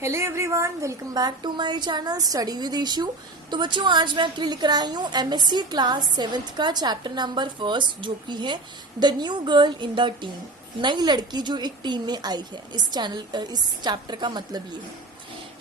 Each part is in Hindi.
Hello everyone, welcome back to my channel study with Ishu. तो बच्चों, आज मैं आपके लिए लेकर आई हूँ एमएससी क्लास 7th का चैप्टर नंबर 1, जो कि है the new girl in the team, नई लड़की जो एक टीम में आई है। इस चैप्टर का मतलब ये है,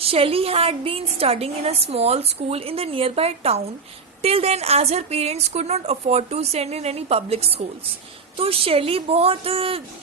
Shelley had been studying in a small school in the nearby town till then as her parents could not afford to send in any public schools. तो शेली बहुत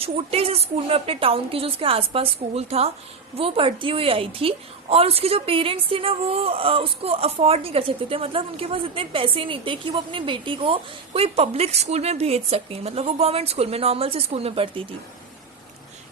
छोटे से स्कूल में, अपने टाउन के जो उसके आसपास स्कूल था वो पढ़ती हुई आई थी, और उसके जो पेरेंट्स थे ना वो उसको अफोर्ड नहीं कर सकते थे। मतलब उनके पास इतने पैसे नहीं थे कि वो अपनी बेटी को कोई पब्लिक स्कूल में भेज सकती। मतलब वो गवर्नमेंट स्कूल में, नॉर्मल से स्कूल में पढ़ती थी।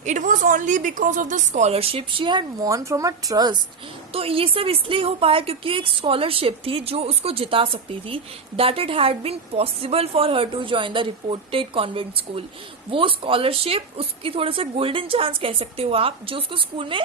It was only because of the scholarship she had won from a trust. तो ये सब इसलिए हो पाया क्योंकि एक स्कॉलरशिप थी जो उसको जिता सकती थी। That it had been possible for her to join the reported convent school. वो स्कॉलरशिप उसकी थोड़ा सा गोल्डन चांस कह सकते हो आप, जो उसको स्कूल में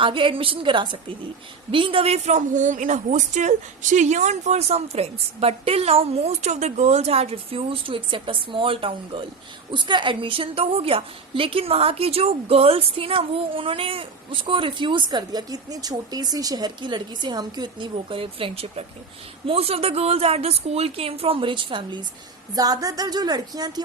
आगे एडमिशन करा सकती थी। Being away from home in a hostel, she yearned for some friends, but till now most of the girls had refused to accept a small town girl. उसका एडमिशन तो हो गया, लेकिन वहाँ की जो गर्ल्स थी ना, वो उन्होंने उसको रिफ्यूज कर दिया कि इतनी छोटी सी शहर की लड़की से हम क्यों इतनी वो करें, फ्रेंडशिप रखें। Most of the girls at the school came from rich families. ज्यादातर जो लड़कियां थी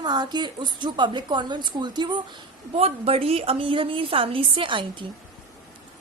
वहाँ की, उस जो पब्लिक कॉन्वेंट स्कूल थी, वो बहुत बड़ी अमीर अमीर फैमिलीज से आई थी।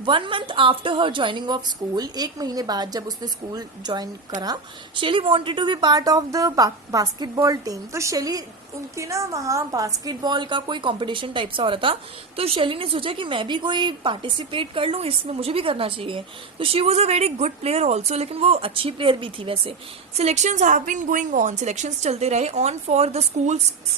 1 month after her joining of school, एक महीने बाद जब उसने स्कूल ज्वाइन करा, शेली wanted to be part of the basketball team. तो शेली, उनकी ना वहाँ बास्केटबॉल का कोई कंपटीशन टाइप सा हो रहा था, तो शेली ने सोचा कि मैं भी कोई पार्टिसिपेट कर लूँ इसमें, मुझे भी करना चाहिए। तो she was a very good player also, लेकिन वो अच्छी प्लेयर भी थी वैसे। Selections have been going on, selections चलते रहे on for the schools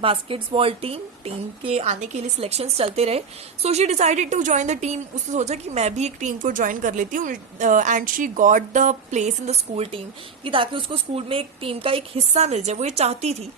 basketball team के आने के लिए सिलेक्शंस चलते रहे। So she decided to join the team. उसने सोचा कि मैं भी एक टीम को ज्वाइन कर लेती हूँ, and she got the place in the school team, कि ताकि उसको स्कूल में एक टीम का एक हिस्सा मिल जाए, वो ये चाहती थी।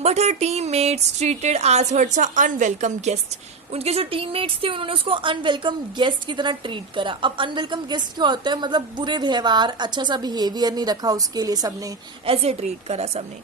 But her teammates treated as her a unwelcome guest. उनके जो टीममेट्स थे उन्होंने उसको अनवेलकम गेस्ट की तरह ट्रीट करा। अब अनवेलकम गेस्ट क्या होता है, मतलब बुरे व्यवहार, अच्छा सा बिहेवियर नहीं रखा उसके लिए, सबने ऐसे ट्रीट करा सबने।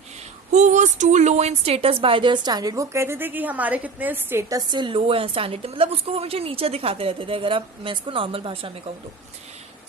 Who was too low in status by their standard, वो कहते थे कि हमारे कितने स्टेटस से लो है, स्टैंडर्ड, मतलब उसको वो मुझे नीचे दिखाते रहते थे, अगर आप मैं इसको नॉर्मल भाषा में कहूँ तो।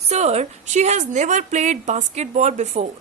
Sir, she has never played basketball before.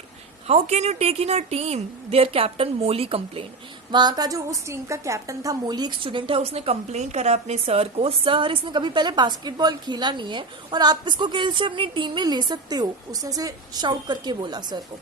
How can you take in her team? Their captain Molly complained. वहाँ का जो उस टीम का कैप्टन था, मोली एक स्टूडेंट है, उसने कंप्लेंट करा अपने सर को, सर इसने कभी पहले बास्केटबॉल खेला नहीं है और आप इसको कैसे अपनी टीम में ले सकते हो, उसने से शाउट करके बोला सर को।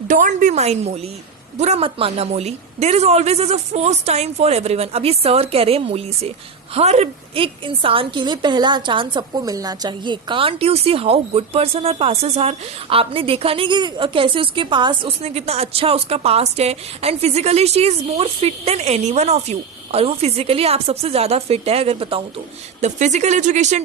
डोंट बी माइंड मोली, बुरा मत मानना Molly, there is always as a first time for everyone. अब ये सर कह रहे हैं मोली से, हर एक इंसान के लिए पहला चांस सबको मिलना चाहिए। Can't you see how good person are passes are. आपने देखा नहीं कि कैसे उसके पास, उसने कितना अच्छा उसका पास्ट है, and physically she is more fit than any one of you, और वो फिजिकली आप सबसे ज्यादा फिट है अगर बताऊं तो। The physical education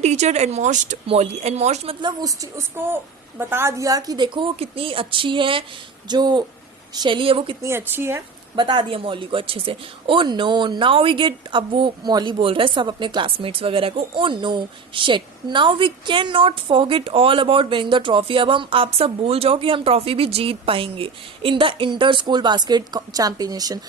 teacher admonished Molly, admonished मतलब उसको बता दिया कि देखो वो कितनी अच्छी है, जो शेली है वो कितनी अच्छी है, बता दिया मॉली को अच्छे से। Oh no now we get, अब वो मॉली बोल रहा है सब अपने क्लासमेट्स वगैरह को, oh no shit now we can not forget all about winning the trophy. अब हम, आप सब भूल जाओ कि हम ट्रॉफी भी जीत पाएंगे इन the inter school basket championship.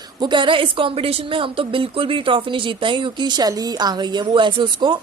वो कह रहा है इस कॉम्पिटिशन में हम तो बिल्कुल भी ट्रॉफी नहीं जीत पाएंगे क्योंकि शेली आ गई है। वो ऐसे उसको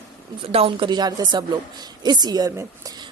डाउन करी जा रहे थे सब लोग इस ईयर में।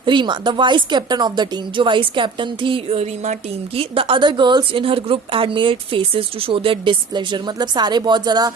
Reema the vice captain of the team, जो वाइस कैप्टन थी रीमा टीम की, the other girls in her group had made faces to show their displeasure. मतलब सारे बहुत ज़्यादा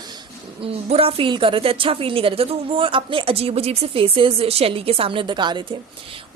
बुरा फील कर रहे थे, अच्छा फील नहीं कर रहे थे, तो वो अपने अजीब अजीब से फेसेस शेली के सामने दिखा रहे थे।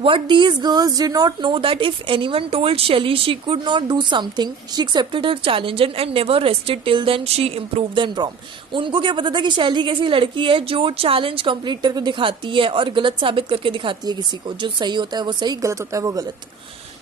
What these girls did not know that if anyone told Shelly she could not do something, she accepted her challenge and never rested till then she improved and wrong. उनको क्या पता था कि शेली कैसी लड़की है जो चैलेंज कंप्लीट करके दिखाती है और गलत साबित करके दिखाती है किसी को, जो सही होता है वो सही, गलत होता है वो गलत।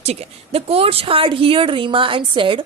ठीक है। The coach had heard Reema and said,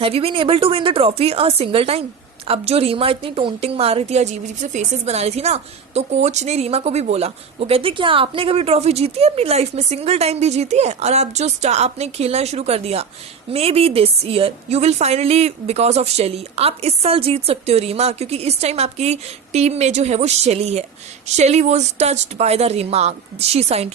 have you been able to win the trophy a single time. अब जो रीमा इतनी टोंटिंग मार रही थी, अजीब अजीब से फेसेस बना रही थी ना, तो कोच ने रीमा को भी बोला, वो कहते क्या आपने कभी ट्रॉफी जीती है अपनी लाइफ में, सिंगल टाइम भी जीती है, और आप जो आपने खेलना शुरू कर दिया, may be this year you will finally because of Shelley, आप इस साल जीत सकते हो रीमा, क्योंकि इस टाइम आपकी टीम में जो है वो शेली है। Shelley was touched by the remark,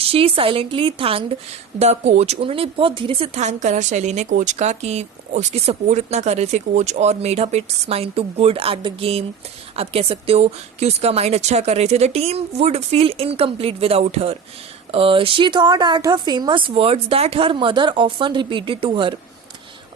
she silently thanked the coach. उन्होंने बहुत धीरे से थैंक करा शेली ने कोच का कि उसकी सपोर्ट इतना कर रहे थे कोच, और made up its mind to good at the game. आप कह सकते हो कि उसका माइंड अच्छा कर रहे थे. The team would feel incomplete without her. She thought at her famous words that her mother often repeated to her.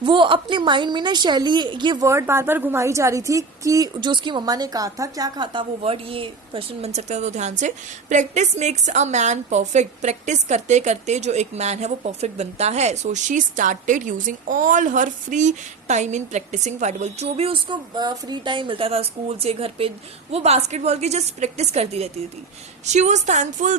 वो अपने माइंड में ना शैली ये वर्ड बार बार घुमाई जा रही थी कि जो उसकी मम्मा ने कहा था. क्या कहा था वो वर्ड, ये क्वेश्चन बन सकता है तो ध्यान से. Practice makes a man perfect. Practice करते करते जो एक मैन है वो परफेक्ट बनता है. So she started using all her free time in practising football. जो भी उसको फ्री टाइम मिलता था स्कूल से घर पे, वो बास्केटबॉल की जस्ट प्रैक्टिस करती रहती थी. She was thankful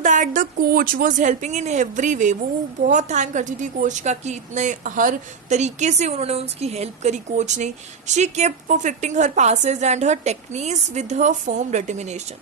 that the coach was helping in every way. वो बहुत थैंक करती थी कोच का कि इतने हर तरीके से उन्होंने उसकी हेल्प करी कोच ने. She kept perfecting her passes and her techniques with her firm determination.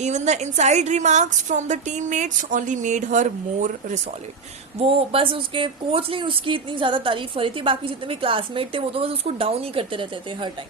Even the inside remarks from the teammates only made her more resolute. वो बस उसके कोच ने उसकी इतनी ज्यादा तारीफ करी थी, बाकी जितने भी क्लासमेट थे वो तो बस उसको डाउन ही करते रहते थे हर time.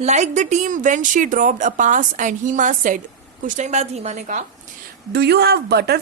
Like the team when she dropped a pass and Hima said. कुछ टाइम बाद हीमा ने कहा, do you have butter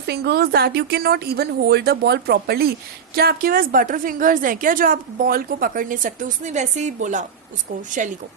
fingers that you can not even hold the ball properly. क्या आपके पास बटर फिंगर्स हैं क्या जो आप बॉल को पकड़ नहीं सकते. उसने वैसे ही बोला उसको, शैली को.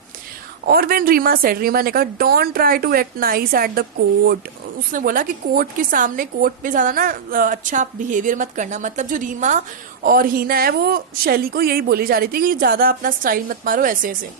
और वेन रीमा सेड, रीमा ने कहा, don't try to act nice at the court. उसने बोला कि कोर्ट के सामने, कोर्ट पे ज्यादा ना अच्छा बिहेवियर मत करना. मतलब जो रीमा और हीना है वो शैली को यही बोली जा रही थी कि ज्यादा अपना स्टाइल मत मारो ऐसे ऐसे.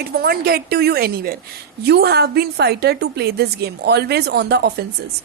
It won't get to you anywhere. You have been fighter to play this game, always on the offenses.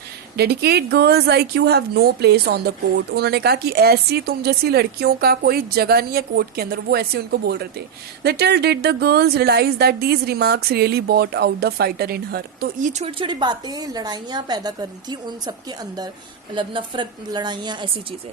Dedicate girls like you have no place on the court. उन्होंने कहा कि ऐसी तुम जैसी लड़कियों का कोई जगह नहीं है कोर्ट के अंदर. वो ऐसे उनको बोल रहे थे. Little did the girls realize that these remarks really brought out the fighter in her. तो ये छोटी छोटी बातें लड़ाइयाँ पैदा कर रही थी उन सबके अंदर, मतलब नफरत, लड़ाइयाँ, ऐसी चीजें.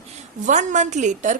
1 month later,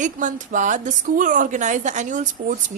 एक मंथ बाद, the school organized the annual sports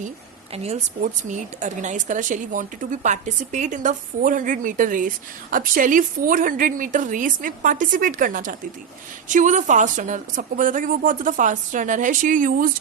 meet organized करा. शैली wanted to be participate in the 400 meter race. अब शैली 400 मीटर रेस में पार्टिसिपेट करना चाहती थी. She was a fast runner. सबको पता था कि वो बहुत ज्यादा फास्ट रनर है. She used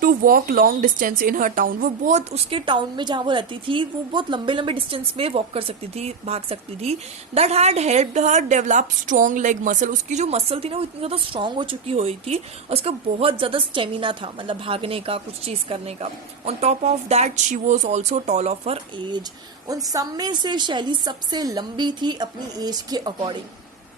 to walk long distance in her town. वो बहुत, उसके टाउन में जहाँ वो रहती थी वो बहुत लंबे लंबे डिस्टेंस में वॉक कर सकती थी, भाग सकती थी. That had helped her develop strong leg muscle. उसकी जो मसल थी ना वो इतनी ज्यादा स्ट्रॉन्ग हो चुकी हुई थी और उसका बहुत ज्यादा स्टेमिना था, मतलब भागने का, कुछ चीज करने का. On top of that she was also tall of her age. उन सब में से शैली सबसे लंबी थी अपनी एज के according.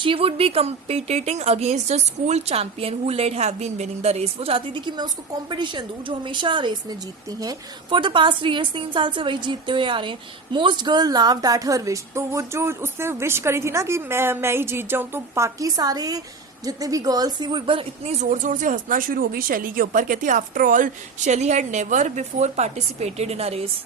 She would be competing against the school champion who led have been winning the race. वो चाहती थी कि मैं उसको कंपटीशन दूं जो हमेशा रेस में जीतती हैं. For the past 3 years, 3 साल से वही जीतते हुए आ रहे हैं. Most girl laughed at her wish. तो वो जो उसने विश करी थी ना कि मैं ही जीत जाऊं, तो बाकी सारे जितने भी गर्ल्स थी वो एक बार इतनी जोर जोर से हंसना शुरू हो गई शैली के ऊपर. कहती, after all Shelly had never before participated in a race.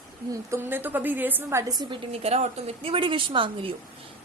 तुमने तो कभी रेस में पार्टिसिपेट नहीं करा और तुम इतनी बड़ी विश मांग रही हो.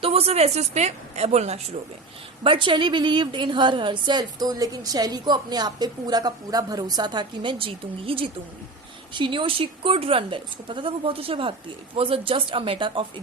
तो वो सब ऐसे उस पर बोलना शुरू हो गए. बट शैली बिलीव्ड इन हर सेल्फ. तो लेकिन शैली को अपने आप पे पूरा का पूरा भरोसा था कि मैं जीतूंगी ही जीतूंगी. She knew she could run well. उसको पता था वो बहुत अच्छे भागती है. It was just a matter of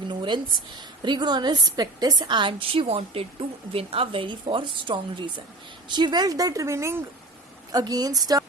rigorous practice and she wanted to win a very for strong reason. She felt that winning against a.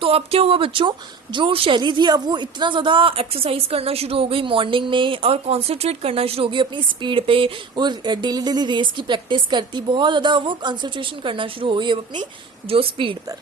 तो अब क्या हुआ बच्चों, जो शैली थी अब वो इतना ज़्यादा एक्सरसाइज करना शुरू हो गई मॉर्निंग में और कॉन्सेंट्रेट करना शुरू हो गई अपनी स्पीड पे और डेली रेस की प्रैक्टिस करती. बहुत ज़्यादा वो कंसंट्रेशन करना शुरू हो गई अब अपनी जो स्पीड पर.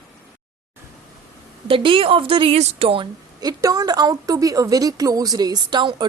The day of the race dawned. It turned out to be a very close race.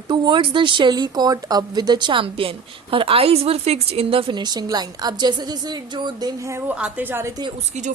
Towards the Shelley caught up with the champion. Her eyes were fixed in the finishing line. अब जैसे जैसे जो दिन है वो आते जा रहे थे, उसकी जो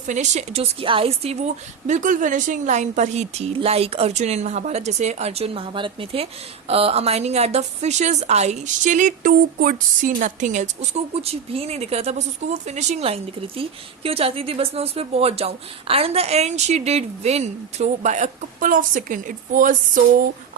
उसकी आईज थी वो बिल्कुल फिनिशिंग लाइन पर ही थी. लाइक अर्जुन इन महाभारत, जैसे अर्जुन महाभारत में थे. Aiming at the fishes eye, Shelley too could see nothing else. उसको कुछ भी नहीं दिख रहा था, बस उसको वो फिनिशिंग लाइन दिख रही थी कि वो चाहती थी बस मैं उस पर पहुंच जाऊं. And in the end she did win through by a couple of second. It was so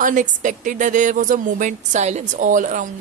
unexpected that there was a moment silence all around.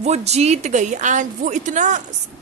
वो जीत गई एंड वो इतना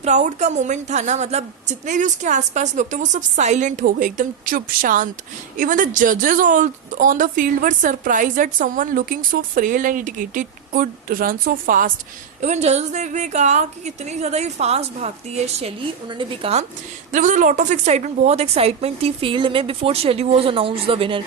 प्राउड का मोमेंट था ना, मतलब जितने भी उसके आसपास लोग थे वो सब साइलेंट हो गए, एकदम चुप शांत. इवन द जजेस on the field were surprised that someone looking so frail and dedicated could run so fast. Even जजेस ने भी कहा कि कितनी ज़्यादा ये फास्ट भागती है शैली. उन्होंने भी कहा there was a lot of excitement, बहुत एक्साइटमेंट थी फील्ड में before Shelly was announced the winner.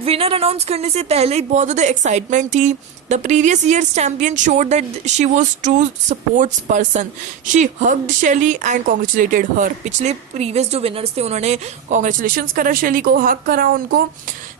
Winner announce करने से पहले ही बहुत ज़्यादा एक्साइटमेंट थी. The previous years champion showed that she was true sports person. She hugged Shelly and congratulated her. पिछले प्रीवियस जो विनर्स थे उन्होंने कॉन्ग्रेचुलेशन करा शैली को, हक करा उनको.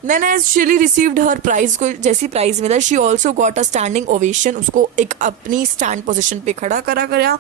देन एज शैली रिसीव्ड हर प्राइज, को जैसी प्राइज मिला she also got a standing ovation. उसको एक अपनी स्टैंड पोजिशन पे खड़ा करा गया.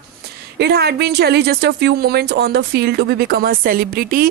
It had been Shelly just a few moments on the field to be become a celebrity.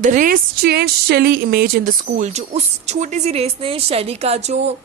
The race changed Shelly image in the school. जो उस छोटी सी रेस ने शैली का जो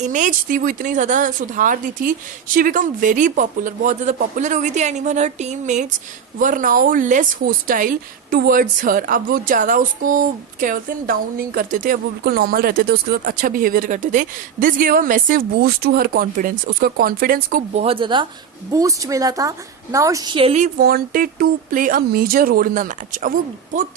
इमेज थी वो इतनी ज़्यादा सुधार दी थी. शी बिकम वेरी पॉपुलर, बहुत ज़्यादा पॉपुलर हो गई थी. And even her team mats were now less hostile towards her. अब वो ज़्यादा उसको क्या बोलते हैं डाउन नहीं करते थे, अब वो बिल्कुल नॉर्मल रहते थे, उसके साथ अच्छा बिहेवियर करते थे. This gave a massive boost to her confidence. उसका कॉन्फिडेंस को बहुत ज़्यादा बूस्ट मिला था. Now Shelly wanted to play a major role in the match. अब वो बहुत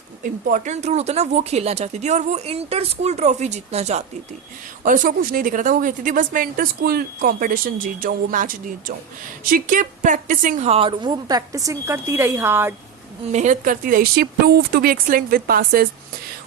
इंपॉर्टेंट रोल होता है ना वो खेलना चाहती थी, और वो इंटर स्कूल ट्रॉफी जीतना चाहती थी. और उसको कुछ नहीं दिख रहा था, वो कहती थी बस मैं इंटर स्कूल कॉम्पिटिशन जीत जाऊँ, वो मैच जीत जाऊँ. She kept practising hard. वो प्रैक्टिसिंग करती रही हार्ड, मेहनत करती रही. She prove to be excellent with passes.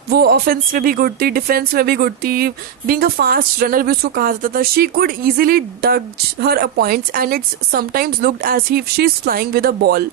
वो ऑफेंस में भी गुड थी, डिफेंस में भी गुड थी. बीइंग अ फास्ट रनर भी उसको कहा जाता था. She could easily does her points and it's sometimes looked as if she is flying with a ball.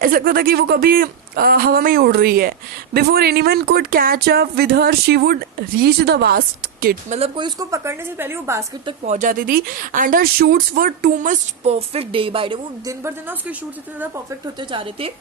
ऐसा लगता था कि वो कभी हवा में ही उड़ रही है. Before anyone could catch up with her she would reach the basket. मतलब कोई उसको पकड़ने से पहले वो बास्केट तक पहुंच जाती थी. And her shoots were too much perfect day by day. वो दिन भर दिन ना उसके शूट्स इतने ज़्यादा परफेक्ट होते जा रहे थे.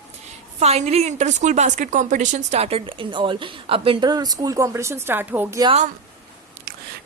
Finally inter school basket competition started in all. अब इंटर स्कूल कॉम्पिटिशन स्टार्ट हो गया.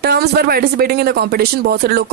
टर्म्स पर पार्टिसिपेटिंग इन द कॉम्पिटिशन. बहुत सारे लोग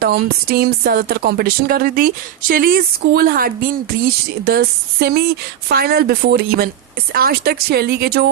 टर्म्स टीम्स ज़्यादातर कॉम्पिटिशन कर रही थी. Shelly school had been reach the semi final before even. आज तक शैली के जो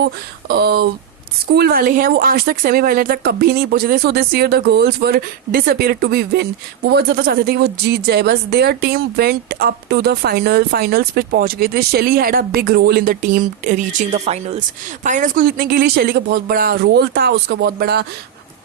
स्कूल वाले हैं वो आज तक सेमीफाइनल तक कभी नहीं पहुंचे थे. So this year the girls were disappeared to be win. वो बहुत ज़्यादा चाहते थे कि वो जीत जाए बस. Their team went up to the finals पे पहुंच गए थे. Shelly had a big role in the team reaching the finals को जीतने के लिए शैली का बहुत बड़ा रोल था, उसका बहुत बड़ा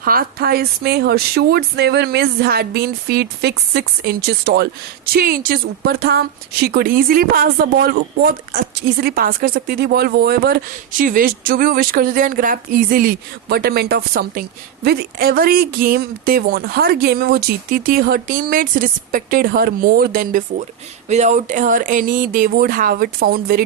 हाथ था इसमें. Her shoots never miss had been feet six 6 inches tall. 6 inches ऊपर था. She could easily pass the ball. बहुत ईजिली पास कर सकती थी बॉल वो एवर शी विश, जो भी वो विश करती थी. And grab easily what a मेंट of something. With every game they won. हर गेम में वो जीतती थी. Her team mates respected her more than before. Without her any they would have it found very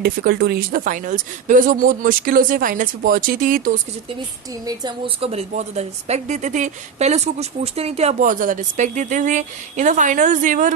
difficult to reach the finals. Because वो बहुत मुश्किलों से फाइनल्स पे पहुंची थी. तो उसके जितने भी टीम मेट्स हैं वो उसको बहुत ज़्यादा रिस्पेक्ट देते थे. पहले उसको कुछ पूछते नहीं थे, अब बहुत ज़्यादा रिस्पेक्ट देते थे. In the finals they were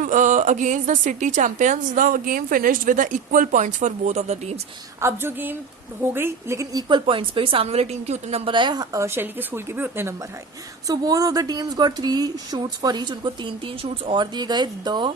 against the city champions. The game finished with the equal points for both of the teams. अब जो गेम हो गई लेकिन इक्वल पॉइंट्स पे, सामने वाले टीम के उतने नंबर आए, शैली के स्कूल के भी उतने नंबर आए. So both of the teams got 3 shoots for each. उनको 3 शूट्स और दिए गए. The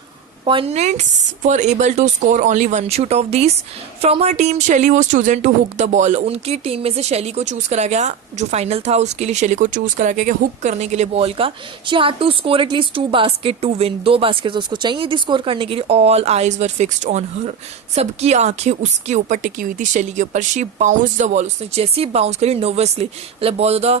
opponents were able to score only 1 shoot of these. From her team, Shelly was chosen to hook the ball. उनकी टीम में से शैली को चूज करा गया. जो फाइनल था उसके लिए शैली को चूज करा गया कि हुक करने के लिए बॉल का. She had to score at least 2 baskets to win. 2 basket उसको चाहिए थी स्कोर करने के लिए. All eyes were fixed on her. सबकी आंखें उसके ऊपर टिकी हुई थी, शैली के ऊपर. She bounced the ball. उसने जैसे ही बाउंस करी नर्वसली, मतलब बहुत ज़्यादा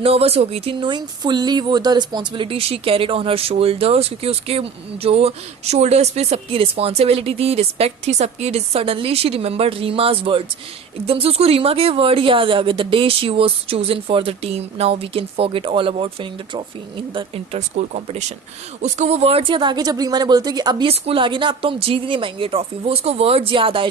नर्वस हो गई थी. नोइंग फुल्ली वो the responsibility she carried on her shoulders. क्योंकि उसके जो शोल्डर्स पे सबकी रिस्पॉन्सिबिलिटी थी, रिस्पेक्ट थी सबकी. Suddenly she remembered Reema's words. एकदम से उसको रीमा के वर्ड याद आ गए. The day she was chosen for the team, now we can forget all about winning the trophy in the inter school competition. उसको वो वर्ड्स याद आ गए जब रीमा ने बोलते कि अब ये स्कूल आ गई ना, अब तो हम जीत नहीं पाएंगे ट्रॉफी. वो उसको वर्ड्स याद आए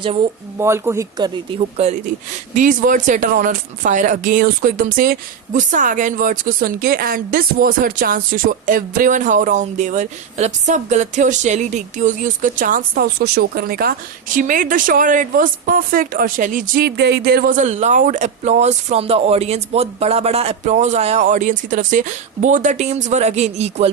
जब वो बॉल को हुक कर रही थी. These words set her on her fire again. उसको एकदम से गुस्सा आ गया इन वर्ड्स को सुन के. And this was her chance to show everyone how wrong they were. मतलब सब गलत थे और शैली ठीक थी. उसका चांस था उसको शो करने का. She made the shot and it was perfect और शैली जीत गई. There was a loud applause from the audience. बहुत बड़ा अप्लॉज आया ऑडियंस की तरफ से. Both the teams were again equal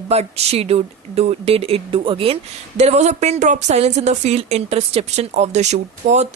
but she did it do again. There was a pin drop silence in the field interception of the shoot. बहुत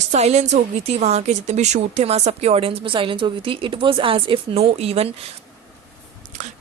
साइलेंस हो गई थी वहाँ के जितने भी शूट थे, वहाँ सबके ऑडियंस में साइलेंस हो गई थी. It was as if no even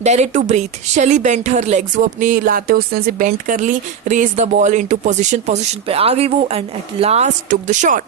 direct to breathe. Shelley bent her legs. वो अपनी लाते उसने से बेंट कर ली. Raise the ball into position पे आ गई वो. And at last took the shot.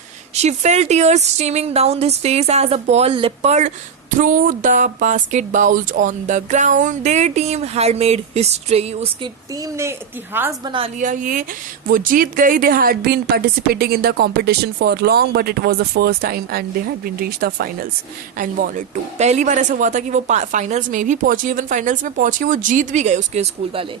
She felt tears streaming down this face as the ball leaped throw the basket bounced on the ground. Their team had made history. उसकी टीम ने इतिहास बना लिया. ये वो जीत गई. They had been participating in the competition for long, but it was the first time and they had been reached the finals and won it too. पहली बार ऐसा हुआ था कि वो फाइनल्स में भी पहुंची. इवन फाइनल्स में पहुंच के वो जीत भी गए उसके स्कूल वाले.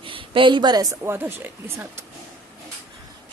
पहली बार ऐसा हुआ था शेली के साथ.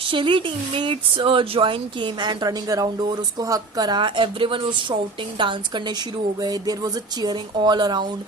Shelly teammates join came and running around और उसको हक करा. Everyone was shouting, डांस करने शुरू हो गए. There was a cheering all around.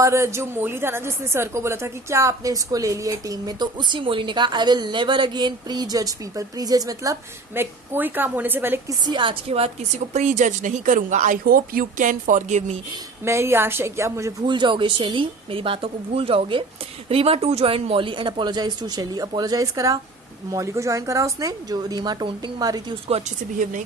और जो मोली था ना जिसने सर को बोला था कि क्या आपने इसको ले लिया टीम में, तो उसी मोली ने कहा I will never again prejudge people. prejudge मतलब मैं कोई काम होने से पहले आज के बाद किसी को prejudge नहीं करूंगा. I hope you can forgive me. मेरी आशा है कि आप मुझे भूल जाओगे शेली, मेरी बातों को भूल जाओगे. Reema too joined Molly and apologized to Shelly. apologize करा, मॉली को ज्वाइन करा उसने. जो रीमा टोंटिंग मारी थी उसको अच्छे से बिहेव नहीं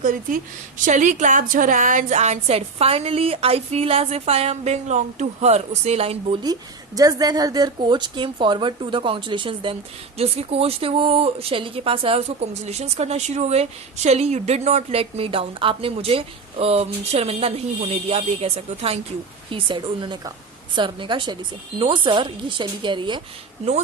करी थी. Shelley clapped her hands and said finally I feel as if I am belong to her. उसने लाइन बोली. Just then her their coach came forward to the congratulations them. जो उसके कोच थे वो शेली के पास आया, उसको कॉन्ग्रेचुलेशंस करना शुरू हो गए. Shelley you did not let me down. आपने मुझे शर्मिंदा नहीं होने दिया, आप ये कह सकते हो. Thank you he said. उन्होंने कहा, सर ने कहा शेली से. नो सर, ये शेली कह रही है. नो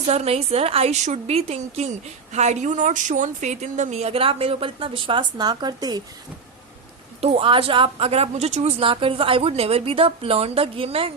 सर नहीं sir, I should be thinking had you not shown faith in the me. अगर आप मेरे ऊपर इतना विश्वास ना करते तो आज अगर आप मुझे चूज ना करते तो I would never be the learn the game. मैं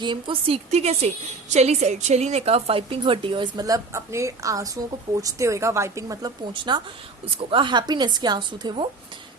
गेम को सीखती कैसे. शेली सेड. शेली ने कहा वाइपिंग हर टीयर्स, मतलब अपने आंसुओं को पोंछते हुए कहा. वाइपिंग मतलब पोंछना. उसको कहा हैप्पीनेस के आंसू थे वो.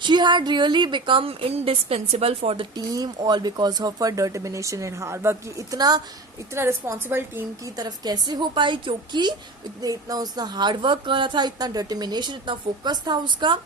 She had really become indispensable for the team all because of her determination and hard work. इतना रिस्पॉन्सिबल टीम की तरफ कैसे हो पाई, क्योंकि इतना उसने हार्ड वर्क करा था, इतना डिटर्मिनेशन, इतना फोकस था उसका.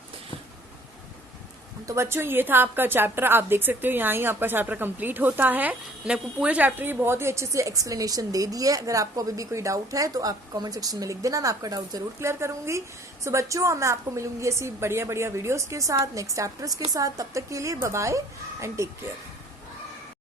तो बच्चों ये था आपका चैप्टर. आप देख सकते हो यहाँ ही आपका चैप्टर कंप्लीट होता है. मैंने आपको पूरे चैप्टर की बहुत ही अच्छे से एक्सप्लेनेशन दे दी है. अगर आपको अभी भी कोई डाउट है तो आप कमेंट सेक्शन में लिख देना, मैं आपका डाउट जरूर क्लियर करूंगी. सो बच्चों मैं आपको मिलूंगी ऐसी बढ़िया बढ़िया वीडियोस के साथ, नेक्स्ट चैप्टर्स के साथ. तब तक के लिए bye bye and take care.